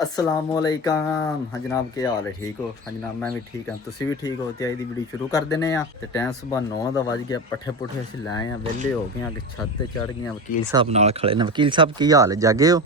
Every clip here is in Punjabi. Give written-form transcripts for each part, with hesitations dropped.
ਅਸਲਾਮੁਅਲੈਕਮ। ਹਾਂ ਜਨਾਬ, ਕੀ ਹਾਲ ਹੈ? ਠੀਕ ਹੋ? ਹਾਂ ਜਨਾਬ, ਮੈਂ ਵੀ ਠੀਕ ਹਾਂ, ਤੁਸੀਂ ਵੀ ਠੀਕ ਹੋ? ਤੇ ਅੱਜ ਦੀ ਵੀਡੀਓ ਸ਼ੁਰੂ ਕਰ ਦਿੰਦੇ ਆ। ਤੇ ਟਾਈਮ ਸਵੇਰ 9 ਦਾ ਵੱਜ ਗਿਆ। ਪੱਠੇ ਪੁੱਠੇ ਅਸੀਂ ਲਾਏ ਆ, ਵਿਹਲੇ ਹੋ ਗਏ ਆ ਕਿ ਛੱਤ ਤੇ ਚੜ ਗਏ ਆ। ਵਕੀਲ ਸਾਹਿਬ ਨਾਲ ਖੜੇ ਨੇ। ਵਕੀਲ ਸਾਹਿਬ ਕੀ ਹਾਲ ਹੈ? ਜਾਗੇ ਹੋ?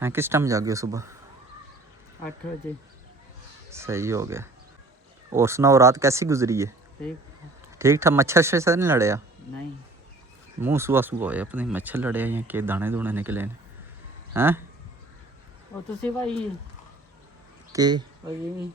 ਹਾਂ, ਕਿਸ ਟਾਈਮ ਜਾਗੇ ਹੋ? ਸੁਬह 8 बजे। सही हो गया। और सुनाओ, रात कैसी गुजरी है? ठीक ठाक। मच्छर से नहीं लड़िया? नहीं। मूँह सुहा सुहा होया, पता नहीं मच्छर लड़िया या कि दाने दूने निकले ने। हैं ਉਹ ਤੁਸੀਂ ਭਾਈ कि ਭਾਈ ਨਹੀਂ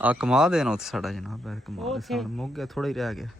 आ कमा देना उत्थे साढ़ा जनाब, कमा ਉਹ दे ਉੱਥੇ साढ़ा मुक गया, थोड़ा ही रह गया।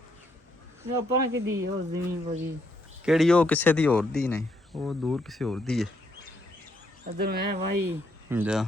ਇਹ ਆਪਾਂ ਨੇ ਕਿਦੀ ਉਸ ਜ਼ਮੀਨ ਭਾਜੀ ਕਿਹੜੀ? ਉਹ ਕਿਸੇ ਦੀ ਹੋਰ ਦੀ ਨਹੀਂ, ਉਹ ਦੂਰ ਕਿਸੇ ਹੋਰ ਦੀ ਹੈ। ਇੱਧਰ ਮੈਂ ਭਾਈ ਜਾ।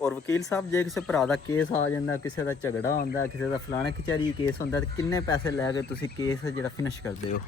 ਔਰ ਵਕੀਲ ਸਾਹਿਬ, ਜੇ ਕਿਸੇ ਭਰਾ ਦਾ ਕੇਸ ਆ ਜਾਂਦਾ, ਕਿਸੇ ਦਾ ਝਗੜਾ ਹੁੰਦਾ, ਕਿਸੇ ਦਾ ਫਲਾਣੇ ਕਚਹਿਰੀ ਕੇਸ ਹੁੰਦਾ, ਤੇ ਕਿੰਨੇ ਪੈਸੇ ਲੈ ਕੇ ਤੁਸੀਂ ਕੇਸ ਜਿਹੜਾ ਫਿਨਿਸ਼ ਕਰਦੇ ਹੋ?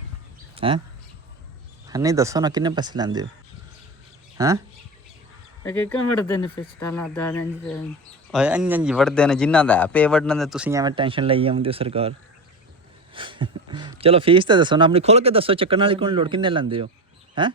ਹੈਂ ਨਹੀਂ ਦੱਸੋ ਨਾ, ਕਿੰਨੇ ਪੈਸੇ ਲੈਂਦੇ ਹੋ? ਹੈਂ ਕਿ ਵੜਦੇ ਨੇ ਪਿਸਟਾਂ ਲਾਦਾ ਨੇ ਜੀ। ਓਏ ਅੰਜਨ ਜੀ ਵੜਦੇ ਨੇ, ਜਿਨ੍ਹਾਂ ਦਾ ਪੇ ਵੜਨ ਦੇ ਤੁਸੀਂ ਐਵੇਂ ਟੈਨਸ਼ਨ ਲਈ ਆਉਂਦੇ ਹੋ ਸਰਕਾਰ। ਚਲੋ ਫੀਸ ਤਾਂ ਦੱਸੋ ਨਾ ਆਪਣੀ, ਖੋਲ ਕੇ ਦੱਸੋ। ਚੱਕਣ ਵਾਲੀ ਕੋਲ ਲੋੜ ਕਿੰਨੇ ਲੈਂਦੇ ਹੋ? ਹੈਂ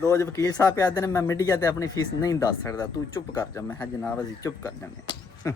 ਲੋ ਜੀ, ਵਕੀਲ ਸਾਹਿਬ ਪਿਆਦੇ ਨੇ, ਮੈਂ ਮੀਡੀਆ ਤੇ ਆਪਣੀ ਫੀਸ ਨਹੀਂ ਦੱਸ ਸਕਦਾ, ਤੂੰ ਚੁੱਪ ਕਰ ਜਾ। ਮੈਂ ਕਿਹਾ ਜਨਾਬ ਅਸੀਂ ਚੁੱਪ ਕਰ ਜਾਂਦੇ।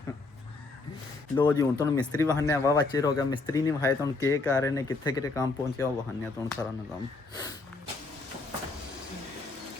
ਲੋ ਜੀ, ਹੁਣ ਤੁਹਾਨੂੰ ਮਿਸਤਰੀ ਵਹਾਨੇ ਆ। ਵਾਹਵਾ ਚਿਰ ਹੋ ਗਿਆ ਮਿਸਤਰੀ ਨਹੀਂ ਵਹਾਏ। ਤੁਹਾਨੂੰ ਕੀ ਕਰ ਰਹੇ ਨੇ, ਕਿੱਥੇ ਕਿੱਥੇ ਕੰਮ ਪਹੁੰਚਿਆ, ਉਹ ਵਹਾਨੇ ਆ ਤੁਹਾਨੂੰ ਸਾਰਾ ਨਿਜ਼ਾਮ।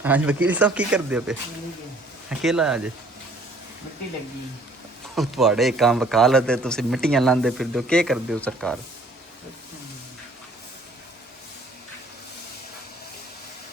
ਹਾਂਜੀ ਵਕੀਲ ਸਾਹਿਬ, ਕੀ ਕਰਦੇ ਹੋ ਪਏ? ਅਕੇਲਾ ਅੱਜ ਮਿੱਟੀ ਲੱਗੀ। ਤੁਹਾਡੇ ਕੰਮ ਵਕਾਲਤ ਹੈ, ਤੁਸੀਂ ਮਿੱਟੀਆਂ ਲਾਉਂਦੇ ਫਿਰਦੇ ਹੋ, ਕੀ ਕਰਦੇ ਹੋ ਸਰਕਾਰ?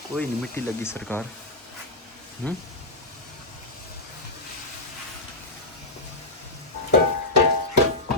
ਕੋਈ ਨਹੀਂ ਮਿੱਟੀ ਲੱਗੀ ਸਰਕਾਰ।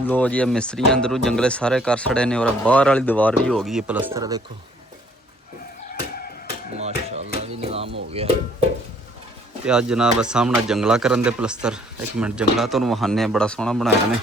ਲੋ ਜੀ, ਮਿਸਤਰੀਆਂ ਅੰਦਰੋਂ ਜੰਗਲੇ ਸਾਰੇ ਕਰ ਛੜੇ ਨੇ, ਔਰ ਬਾਹਰ ਵਾਲੀ ਦੀਵਾਰ ਵੀ ਹੋ ਗਈ ਹੈ ਪਲਸਤਰ। ਦੇਖੋ ਮਾਸ਼ਾਅੱਲਾ, ਵੀ ਨਿਜ਼ਾਮ ਹੋ ਗਿਆ। ਤੇ ਅੱਜ ਜਨਾਬ ਸਾਹਮਣਾ ਜੰਗਲਾ ਕਰਨ ਦੇ ਪਲਸਤਰ। ਇੱਕ ਮਿੰਟ, ਜੰਗਲਾ ਤੁਹਾਨੂੰ ਵਹਾਨੇ, ਬੜਾ ਸੋਹਣਾ ਬਣਾਇਆ ਨੇ।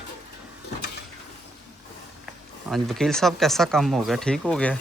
ਹਾਂਜੀ ਵਕੀਲ ਸਾਹਿਬ, कैसा काम हो गया? ठीक हो गया?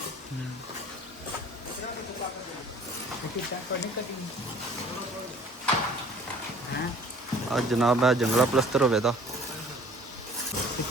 ਅੱਜ ਜਨਾਬ ਹੈ ਜੰਗਲਾ ਪਲਸਤਰ ਹੋਵੇਗਾ।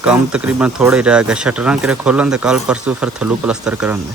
ਕੰਮ ਤਕਰੀਬਨ ਥੋੜਾ ਹੀ ਰਹਿ ਗਿਆ। ਸ਼ਟਰਾਂ ਕਿਰੇ ਖੋਲਣ ਦੇ, ਕੱਲ ਪਰਸੋਂ ਫਿਰ ਥੱਲੂ ਪਲਸਤਰ ਕਰਨ ਦੇ।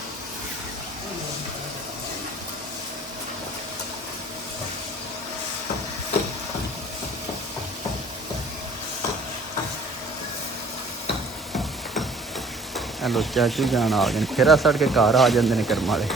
ਹੈਲੋ ਚਾਚੂ ਜਾਣ ਆ ਗਏ ਨੇ, ਫੇਰਾ ਸੜ ਕੇ ਘਰ ਆ ਜਾਂਦੇ ਨੇ ਕਰਮ ਵਾਲੇ।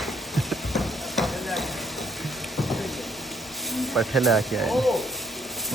ਪੱਠੇ ਲੈ ਕੇ ਆਏ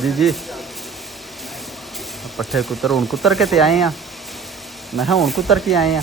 ਜੀ ਜੀ। ਪੱਠੇ ਕੁੱਤਰ ਹੁਣ ਕੁੱਤਰ ਕੇ ਤੇ ਆਏ ਆ। ਮੈਂ ਕਿਹਾ ਹੁਣ ਕੁੱਤਰ ਕੇ ਆਏ ਆ।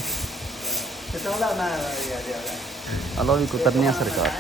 ਹਲੋ ਵੀ ਕੁੱਤਰਨੇ ਆ ਸਰਕਾਰ।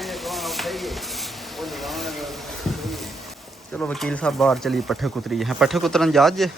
ਚਲੋ ਵਕੀਲ ਸਾਹਿਬ ਬਾਹਰ ਚਲੀ, ਪੱਠੇ ਕੁਤਰੀ ਹੈ। ਪੱਠੇ ਕੁਤਰਨ ਜਾ ਜੇ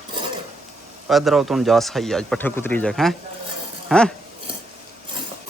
ਇਧਰ ਆਓ, ਤੁਹਾਨੂੰ ਜਾ ਸਹੀ ਅੱਜ ਪੱਠੇ ਕੁਤਰੀ ਜਾ। ਹੈ ਹੈਂ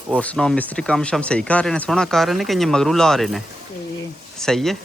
ਹੋਰ ਸੁਣਾਓ, ਮਿਸਤਰੀ ਕੰਮ ਸ਼ਮ ਸਹੀ ਕਰ ਰਹੇ ਨੇ? ਸੋਹਣਾ ਕਰ ਰਹੇ ਨੇ ਕਿ ਇੰਜ ਮਗਰੂ ਲਾ ਰਹੇ ਨੇ? ਸਹੀ ਹੈ।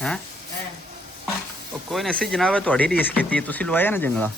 ਹੈਂ ਉਹ ਕੋਈ ਨਹੀਂ ਸੀ ਜਨਾਬ, ਤੁਹਾਡੀ ਰੀਸ ਕੀਤੀ। ਤੁਸੀਂ ਲਵਾਇਆ ਨਾ ਜੰਗਲਾ?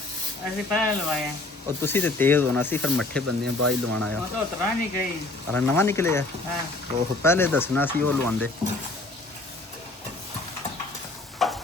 ਅਸੀਂ ਪਹਿਲਾਂ ਲਵਾਇਆ। ਉਹ ਤੁਸੀਂ ਤੇ ਤੇਜ਼ ਹੋਣਾ ਸੀ, ਫਿਰ ਮੱਠੇ ਬੰਦੇ ਬਾਈ ਲਵਾਉਣਾ ਆ। ਉਹ ਤਾਂ ਉਤਰਾ ਨਹੀਂ ਗਈ। ਅਰੇ ਨਵਾਂ ਨਿਕਲਿਆ? ਹਾਂ। ਉਹ ਪਹਿਲੇ ਦੱਸਣਾ ਸੀ, ਉਹ ਲਵਾਉਂਦੇ।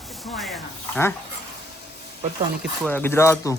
ਕਿੱਥੋਂ ਆਇਆ ਨਾ? ਹੈਂ ਪਤਾ ਨਹੀਂ ਕਿੱਥੋਂ ਆਇਆ, ਗੁਜਰਾਤ ਤੋਂ।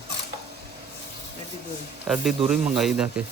ਐਡੀ ਦੂਰ ਹੀ ਮੰਗਾਈ ਦਾ ਕੇ।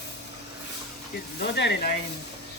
ਦੋ ਝਾੜੇ ਲਾਏ ਨੇ।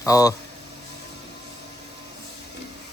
ਆਹ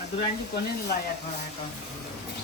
ਅਦੁਰਾਂ ਜੀ ਕੋਨੇ ਲਾਇਆ ਥੋੜਾ ਹੈ।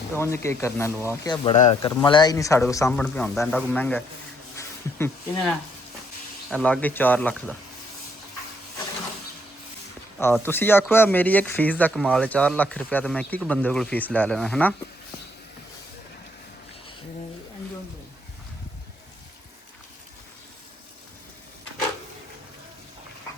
ਤੇ ਉਹਨੇ ਕੀ ਕਰਨਾ, ਲਵਾ ਕੇ ਬੜਾ ਕਰਮ ਵਾਲਿਆ ਹੀ ਨਹੀਂ ਸਾਡੇ ਕੋਲ ਸਾਂਭਣ ਪਿਆ ਹੁੰਦਾ, ਐਡਾ ਕੋ ਮਹਿੰਗਾ। ਕਿੰਨੇ ਦਾ? ਇਹ ਲੱਗ ਗਏ 4 ਲੱਖ ਦਾ। ਤੁਸੀਂ ਆਖੋ ਮੇਰੀ ਇੱਕ ਫੀਸ ਦਾ ਕਮਾਲ ਹੈ। 4 ਲੱਖ ਰੁਪਇਆ ਤੇ ਮੈਂ ਇੱਕ ਬੰਦੇ ਕੋਲ ਫੀਸ ਲੈ ਲੈਣਾ ਹੈ ਨਾ।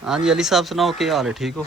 ਹਾਂਜੀ ਅਲੀ ਸਾਹਿਬ ਸੁਣਾਓ, ਕੀ ਹਾਲ ਹੈ? ਠੀਕ ਹੋ?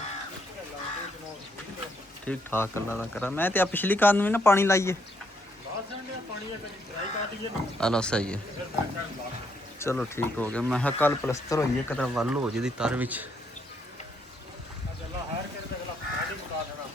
ठीक ठाक, अल्लाह का करा। मैं तो पिछली कान में ना पानी लाइए। हलो सही है, चलो ठीक हो गया। मैं कल प्लस्तर होइए कदर वल हो जी तर विच।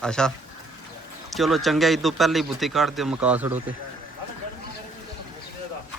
अच्छा चलो चंगा, इदों पहले ही बुत्ती काट दो, मुका छड़ो ते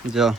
जा।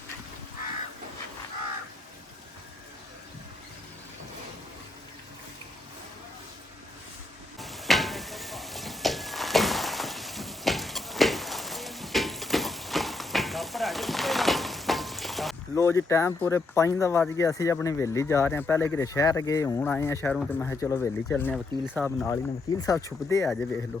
ਲੋ ਜੀ ਟਾਈਮ ਪੂਰੇ 5 ਦਾ ਵੱਜ ਗਿਆ। ਅਸੀਂ ਆਪਣੀ ਹਵੇਲੀ ਜਾ ਰਹੇ ਹਾਂ। ਪਹਿਲੇ ਕਿਤੇ ਸ਼ਹਿਰ ਗਏ, ਹੁਣ ਆਏ ਆ ਸ਼ਹਿਰੋਂ, ਤੇ ਮੈਂ ਕਿਹਾ ਚਲੋ ਹਵੇਲੀ ਚੱਲਨੇ ਆ। ਵਕੀਲ ਸਾਹਿਬ ਨਾਲ ਹੀ ਨੇ। ਵਕੀਲ ਸਾਹਿਬ ਛੁਪਦੇ ਆ ਜੇ, ਵੇਖ ਲਓ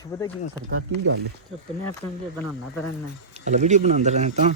ਛੁਪਦੇ ਕਿਉਂ ਸਰਕਾਰ, ਕੀ ਗੱਲ ਹੈ? ਚੁੱਪਨੇ ਆਪਣੇ ਬਣਾਉਣਾ ਤਾਂ ਰਹਿਣਾ। ਹਲ ਵੀਡੀਓ ਬਣਾਉਂਦਾ ਰਹਿਣਾ ਤਾਂ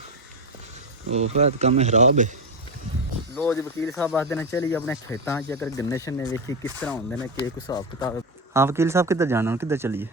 ਉਹ ਫਿਰ ਕੰਮ ਖਰਾਬ ਹੈ। ਲੋ ਜੀ ਵਕੀਲ ਸਾਹਿਬ ਆਖਦੇ ਨੇ ਚਲੀ ਆਪਣੇ ਖੇਤਾਂ 'ਚ, ਅਗਰ ਗੰਨੇ ਸ਼ੰਨੇ ਵੇਖੀ ਕਿਸ ਤਰ੍ਹਾਂ ਹੁੰਦੇ ਨੇ, ਕਿ ਹਿਸਾਬ ਕਿਤਾਬ। ਹਾਂ ਵਕੀਲ ਸਾਹਿਬ ਕਿੱਧਰ ਜਾਣਾ, ਕਿੱਧਰ ਚੱਲੀਏ?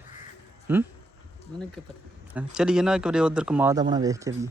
ਮੈਨੂੰ ਕੀ ਪਤਾ, ਚਲੀਏ ਨਾ ਇੱਕ ਵਾਰੀ ਉਧਰ ਕਮਾਦ ਆਪਣਾ ਵੇਖ ਕੇ ਵੀ।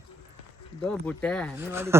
ਦੋ ਬੂਟੇ ਹੈ ਨਹੀਂ ਵਾਲੀ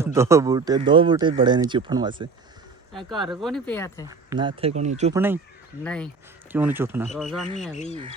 ਦੋ ਬੂਟੇ ਬੜੇ ਨੇ ਚੁੱਪਣ ਵਾਸਤੇ। ਇਹ ਘਰ ਕੋ ਨਹੀਂ ਪਿਆ ਥੇ ਨਾ ਇੱਥੇ ਕੋ ਨਹੀਂ ਚੁੱਪਣਾ ਹੀ। ਨਹੀਂ ਕਿਉਂ ਨਹੀਂ ਚੁੱਪਣਾ? ਰੋਜ਼ਾ ਨਹੀਂ ਹੈ ਵੀ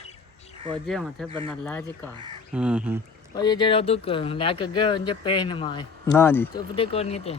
ਫੌਜੇ ਮਥੇ ਬੰਦਾ ਲੈ ਜੇ ਘਰ। ਉਹ ਜਿਹੜੇ ਉਦੋਂ ਲੈ ਕੇ ਗਏ ਜੇ ਪੈ ਨਾ ਮਾਏ ਨਾ ਜੀ ਚੁੱਪਦੇ ਕੋ ਨਹੀਂ ਤੇ।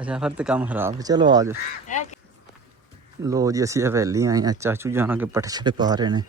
ਅੱਛਾ ਫਿਰ ਤੇ ਕੰਮ ਖਰਾਬ। ਚਲੋ ਆ ਜਾਓ। ਲੋ ਜੀ ਅਸੀਂ ਹਵੇਲੀ ਆਏ ਆ। ਚਾਚੂ ਜਾਣਾ ਕਿ ਪੱਠੇ ਛੜੇ ਪਾ ਰਹੇ ਨੇ,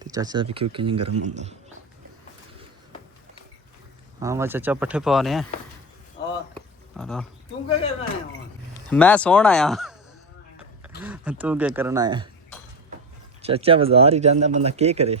ਤੇ ਚਾਚਾ ਵੀ ਕਿਉਂਕਿ ਨਹੀਂ ਗਰਮ ਹੁੰਦਾ। हाँ मैं चाचा पट्ठे पा रहे हैं। तू क्या करना है? मैं सोन आया। तू क्या करना है? चाचा बाजार ही जाता बंदा क्या करे।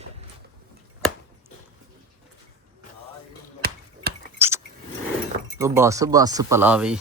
तो बस बस भला भी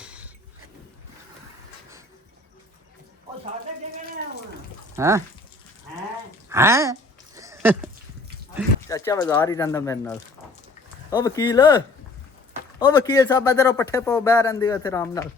हैं हैं चाचा बाजार ही जाता मेरे नाल। ओ वकील साहब इधर पट्ठे पाओ, बह रही हो इतने आराम नाल।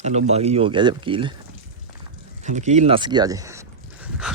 चलो बागी हो गया जे वकील। वकील नस गया जे,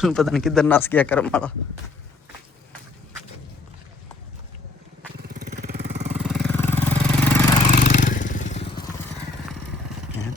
पता नहीं किधर नस गया कर्म वाला।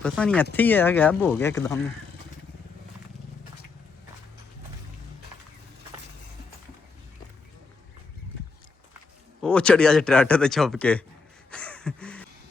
पता नहीं इत्थे ही है, गैब हो गया एकदम। ਉਹ ਚੜਿਆ ਜੇ ਟਰੈਕਟਰ ਤੇ ਛੁਪ ਕੇ।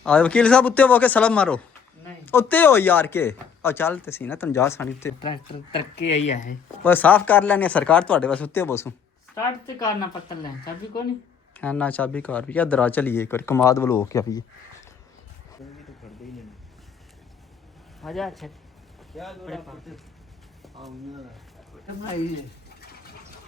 ਆ ਵਕੀਲ ਸਾਹਿਬ ਉੱਤੇ ਹੋ ਕੇ ਸਲਾਮ ਮਾਰੋ। ਨਹੀਂ ਉੱਤੇ ਹੋ ਯਾਰ ਕੇ ਆ ਚੱਲ ਤੇ ਸੀ ਨਾ ਤੈਨੂੰ ਜਾ ਸਾਣੀ ਉੱਤੇ। ਟਰੈਕਟਰ ਤਰੱਕੀ ਆਈ ਹੈ ਉਹ ਸਾਫ਼ ਕਰ ਲੈਣੀ ਸਰਕਾਰ ਤੁਹਾਡੇ ਵਾਸਤੇ। ਉੱਤੇ ਬਸੂ ਸਟਾਰਟ ਤੇ ਕਰਨਾ ਪਤਾ ਲੈ ਚਾਬੀ ਕੋ ਨਹੀਂ ਹੈ ਨਾ ਚਾਬੀ ਕਾਰ ਵੀ ਇੱਧਰ ਆ ਚਲੀਏ ਇੱਕ ਵਾਰ ਕਮਾਦ ਵੱਲ ਹੋ ਕੇ ਆਈਏ। ਆਜਾ ਅੱਛਾ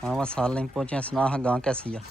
हाँ वह साल नहीं पहुंचे। सुना हाँ गां कैसी है?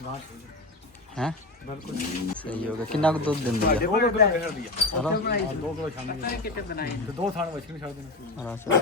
हैं बिल्कुल सही हो गया। कितना को दूध दिन दिया? चलो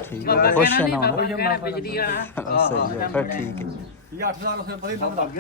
ठीक है, खुश है ना? बिजली वाला सही है फिर ठीक है।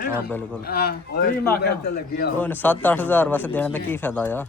हाँ बिल्कुल। 7-8 वैसे देने का की फायदा आ?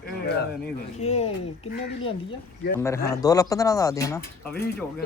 मेरे हाँ 2,15,000 दी है ना।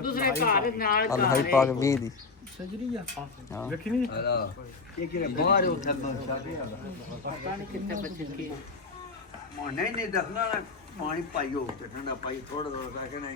दूसरे घर नाल अल्लाह ही पाक 20 दी। सजरी आ देखी नहीं बाहर उठा पता नहीं कितने बच्चे के नहीं देखना ना पानी पाई हो ठंडा पाई थोड़ा थोड़ा कहना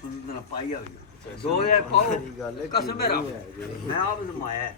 सुन पाई आ गई 2000 पाओ कसम मेरा मैं आप जमाया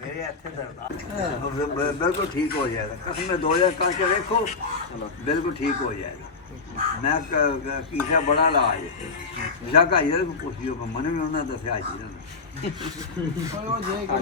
मेरे इतने दर्द बिल्कुल ठीक हो जाएगा। कसम में 2000 करके देखो बिल्कुल ठीक हो जाएगा। मैं किसा बड़ा इलाज जागा इधर को पूछ लियो मन भी उन्होंने दसिया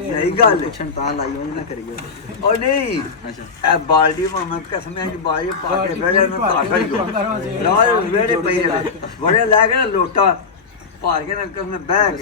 यही गल ना करिए और नहीं ए बाल्टी में मैं कसम है कि बाल्टी पाके बेड़े में ताकड़ गयो राज बेड़े पई बड़े लागे ना लोटा पार के ना कसम बैग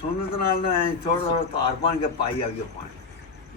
सुनत नाल ना थोड़ा थोड़ा तार पान के पाई आ गयो पानी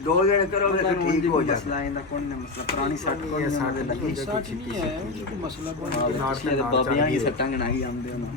2 जने करोगे तो ठीक हो जाए। मसला इंदा कौन ने मसला पुरानी सट को ये साडे लगी नहीं है कोई मसला नाटिया दे बाबियां ही सट्टां गनाई आंदे ना।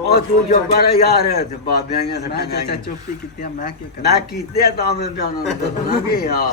ओ तू जो कर यार ते बाबियां ने मैं सट्टा चाचा चुप्पी कीती मैं क्या कर मैं कीते ता मैं जाना दसना कि हां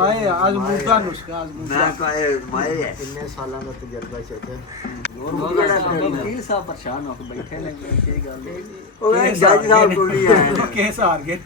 मैं आजमूदा नुस्खा आजमूदा मैं कहे माए है कितने सालों का तजुर्बा चाचा वकील साहब परेशान होके बैठे ने की गल ओ जज साहब को नहीं है केस हार गए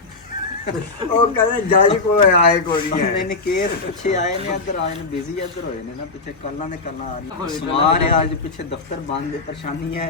ओ कहते जज को आए को नहीं है मैंने केस पीछे आए ने इधर आए ने बिजी इधर होए ने ना पीछे कल्ला ने कल्ला आ रही सवार है आज पीछे दफ्तर बंद है परेशानी है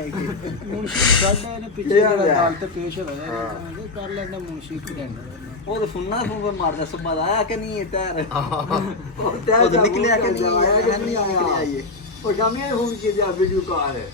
मुंशी साडे ने पीछे अदालत पेश होया कर लेना मुंशी को देना वो तो सुनना सुन मारदा सुबह आया कि नहीं है तैर ओ वो तो निकले कि नहीं आया नहीं निकले आइए ओ शामी फोन की जा वीडियो कॉल है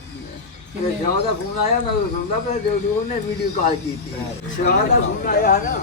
शराब का फोन आया मैं सुनता पे उन्होंने वीडियो कॉल की थी शराब का फोन आया ना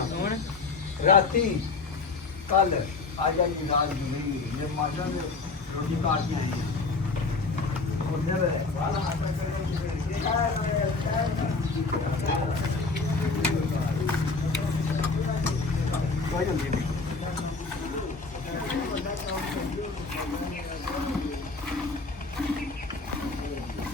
राती कल आज की रात नहीं ये माता ने रोटी काट के आई है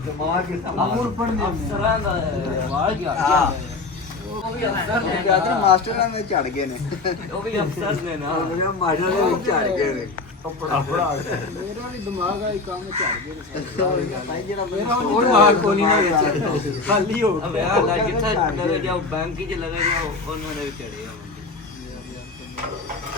ਦਿਮਾਗ ਅਮਰ ਪੜ੍ਹਨੇ ਅਫਸਰਾਂ ਦਾ ਵਾਲ ਗਿਆ ਉਹ ਵੀ ਅਫਸਰ ਨੇ ਕਹਿੰਦੇ ਮਾਸਟਰਾਂ ਦੇ ਝੜ ਗਏ ਨੇ ਉਹ ਵੀ ਅਫਸਰ ਨੇ ਨਾ ਉਹ ਮਾਸ਼ਾ ਦੇ ਵਿੱਚ ਆ ਗਏ ਨੇ ਮੇਰਾ ਵੀ ਦਿਮਾਗ ਆਈ ਕੰਮ ਝੜ ਗਿਆ ਭਾਈ ਜਿਹੜਾ ਮੇਰਾ ਉਹ ਦਿਮਾਗ ਕੋਈ ਨਹੀਂ ਨਾ ਖਾਲੀ ਹੋ ਅਬੇ ਆ ਲਾ ਕਿੱਥੇ ਲਗੇ ਜਾਓ ਬੈਂਕ 'ਚ ਲਗੇ ਜਾਓ ਉਹਨਾਂ ਦੇ ਚੜੇ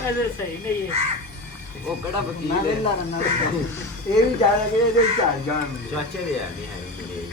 ਐਸੇ ਸਹੀ ਨਹੀਂ ਹੈ ਉਹ ਕਿਹੜਾ ਵਕੀਲ ਮੈਂ ਹੈ ਵੇਲਾ ਕਰਨਾ ਇਹ ਵੀ ਜਾ ਕੇ ਇਹਦੇ ਝੜ ਜਾਣ ਚਾਚੇ ਦੇ ਆ ਨਹੀਂ ਹੈ ਮੇਰੇ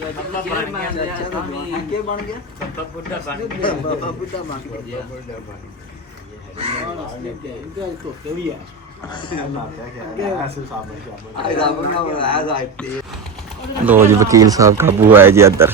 ਇਹ ਅੱਲਾ ਬਣ ਗਿਆ ਅੱਗੇ ਬਣ ਗਿਆ ਬਾਬਾ ਬੁੱਢਾ ਬਣ ਗਿਆ ਬਾਬਾ ਬੁੱਢਾ ਬਣ ਗਿਆ ਇਹਦੇ ਧੋਤੇ ਵੀ ਆ ਆਈ ਰੱਬ ਨਾ ਬਣਾ ਜਾਈਤੀ ਲੋ ਜੀ ਵਕੀਲ ਸਾਹਿਬ ਕਾਬੂ ਆਏ ਜੀ ਇੱਧਰ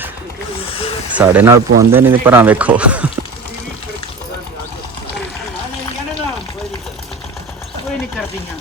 ਸਾਡੇ ਨਾਲ ਪਹੁੰਚਦੇ ਨਹੀਂ ਤੇ ਭਰਾ ਵੇਖੋ ਕੋਈ ਨਹੀਂ ਕਰਦੀਆਂ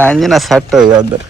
ਇੰਜ ਨਾ ਸੈੱਟ ਹੋਇਆ ਉੱਧਰ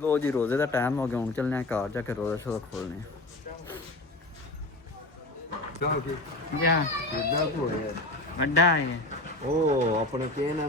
ਲੋ ਜੀ ਰੋਜ਼ੇ ਦਾ ਟਾਈਮ ਹੋ ਗਿਆ ਹੁਣ ਚੱਲਨੇ ਆ ਘਰ ਜਾ ਕੇ ਰੋਜ਼ਾ ਸ਼ੋਜ਼ਾ ਖੋਲਨੇ ਜਾ ਵੱਡਾ ਹੈ ਉਹ ਆਪਣੇ ਕੇ ਨਾ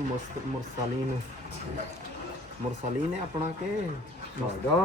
ਮੁਰਸਲੀਨ ਹੈ ਆਪਣਾ ਕੇ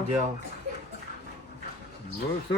ਜਾ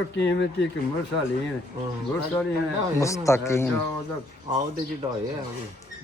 ਕੀਮਤੀ ਕਿ ਮਰਸਾਲੀਨ ਮੁਸਤਕੀਮ ਆਉਦੇ ਜਿਹੜਾ ਹੋਇਆ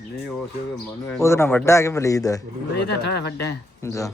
ਨਹੀਂ ਉਸ ਮਨੂੰ ਉਹਦੇ ਨਾਲ ਵੱਡਾ ਹੈ ਕਿ ਵਲੀਦ ਹੈ ਇਹਦਾ ਥੋੜਾ ਵੱਡਾ ਹੈ ਜਾ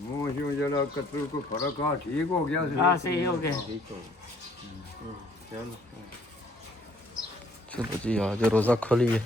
ਮੂੰਹ ਜਿਉਂ ਜਿਹੜਾ ਕਤਲ ਕੋ ਫਰਕ ਆ ਠੀਕ ਹੋ ਗਿਆ ਸੀ ਆ ਸਹੀ ਹੋ ਗਿਆ ਚਲੋ ਜੀ ਆ ਜਾ ਰੋਜ਼ਾ ਖੋਲੀਏ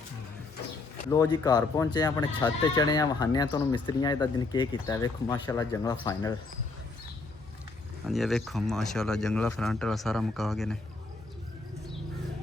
ਲੋ ਜੀ ਘਰ ਪਹੁੰਚੇ ਆ ਆਪਣੇ ਛੱਤ ਤੇ ਚੜੇ ਆ ਵਹਾਨਿਆਂ ਤੁਹਾਨੂੰ ਮਿਸਤਰੀਆਂ ਦਾ ਦਿਨ ਕੀ ਕੀਤਾ ਵੇਖੋ ਮਾਸ਼ਾਅੱਲਾ ਜੰਗਲਾ ਫਾਈਨਲ ਹਾਂਜੀ ਇਹ ਵੇਖੋ ਮਾਸ਼ਾਅੱਲਾ ਜੰਗਲਾ ਫਰੰਟ ਵਾਲਾ ਸਾਰਾ ਮੁਕਾ ਗਏ ਨੇ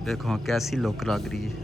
ਦੇਖੋ ਕੈਸੀ ਲੁੱਕ ਲੱਗ ਰਹੀ ਹੈ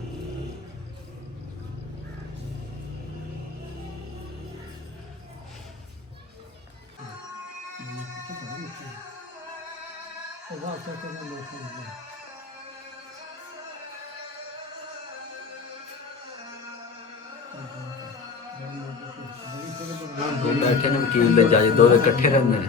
ਬੈਠੇ ਨੇ ਵਕੀਲ ਦੇ ਜੱਜ ਦੋਵੇਂ ਇਕੱਠੇ ਰਹਿੰਦੇ ਨੇ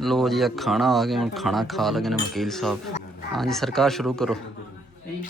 ਲੋ ਜੀ ਇਹ ਖਾਣਾ ਆ ਗਿਆ ਹੁਣ ਖਾਣਾ ਖਾ ਲਗੇ ਨੇ ਵਕੀਲ ਸਾਹਿਬ ਹਾਂਜੀ ਸਰਕਾਰ ਸ਼ੁਰੂ ਕਰੋ ਇਹ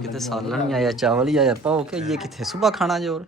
ਕਿਤੇ ਸਾਲਣ ਨਹੀਂ ਆਇਆ ਚਾਵਲ ਹੀ ਆਇਆ ਪਾਓ ਕਿ ਇਹ ਕਿੱਥੇ ਸੁਬਹ ਖਾਣਾ ਜੋਰ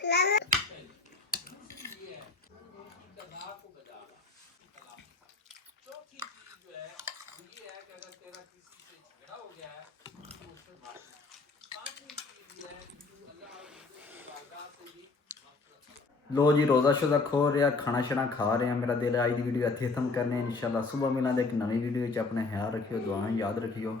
लो जी रोज़ा शोज़ा खो रहा खाना शाना खा रहे हैं मेरा दिल आज की वीडियो इत्थे खत्म करने इंशाल्लाह सुबह मिलांगे एक नवी वीडियो अपने ख्याल रखियो दुआएं याद रखियो